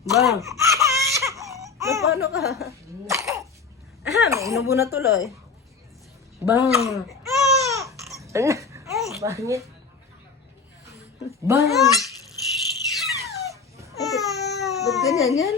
Bang! Paano ka? May inubo na tuloy. Bang! Ano? Bangit. Bang! Ba't ganyan yan?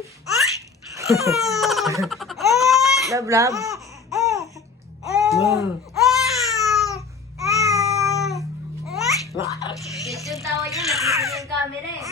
Love, love. Bang! Ito yung tawa niya, nakikita yung camera eh.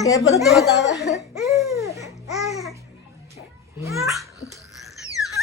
Kaya pala tumatawa.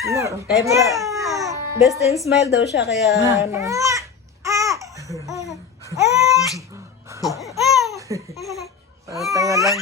No, kaya pala best in smile daw siya, kaya ano. Parang tanga lang.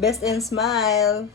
Best in smile.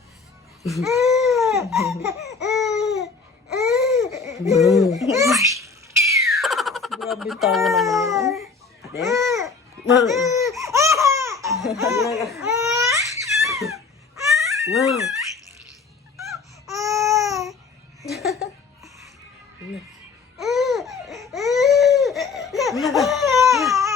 Grabe yung tawa naman yun. Bang! Bang!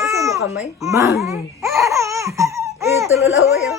Saan mo kamay? Bang! Tululawa yun.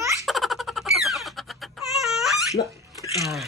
Na! Ah!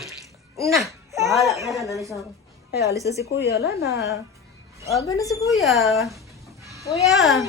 Na! Bahala ka na, nalis ako. Ay, alis na si kuya. Wala na. Aga na si kuya. Kuya!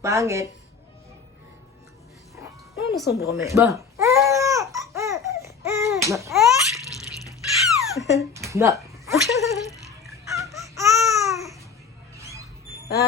Pangit. Ano sumbo kami? Bang! Na!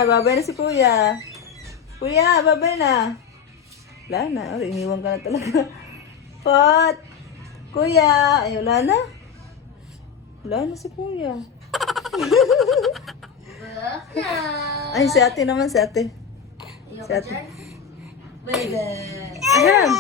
Babay na si kuya. Kuya, babay na. Wala na. Iniwan ka na talaga. Pot! Kuya! Ay, wala na. Wala na si kuya. Ay, si ate naman, si ate. Si ate. Ahem!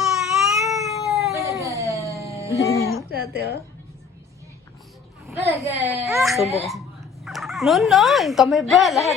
Si ate, oh. Subo kasi. No, no! Yung kamay ba? Lahat.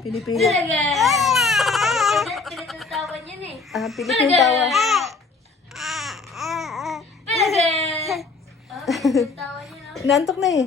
Pilipino. Pinatawan yan eh. Pilipino tawa. Pinatawan yan oh. Nantok na eh.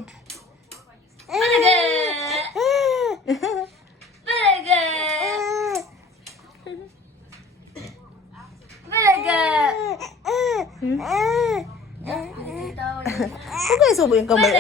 Huwag kayo subo yung kamay.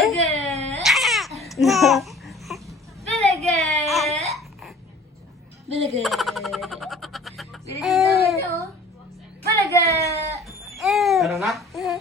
Tara na.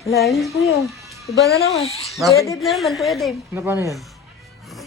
Layos ko yun. Iba na naman. Kuya Dave na naman, Kuya Dave. Ano paano yan?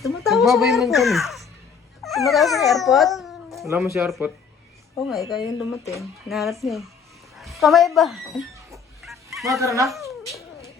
Tumatawa sa Babay man airport. kami. Tumatawa sa airport. Wala mo si Arpot. Oo nga, ikaw yung dumating. Nahanap niya eh. Kamay ba? Ma, tara na.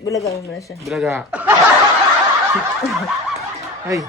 Bilagay mo na siya. Bilaga. Ay.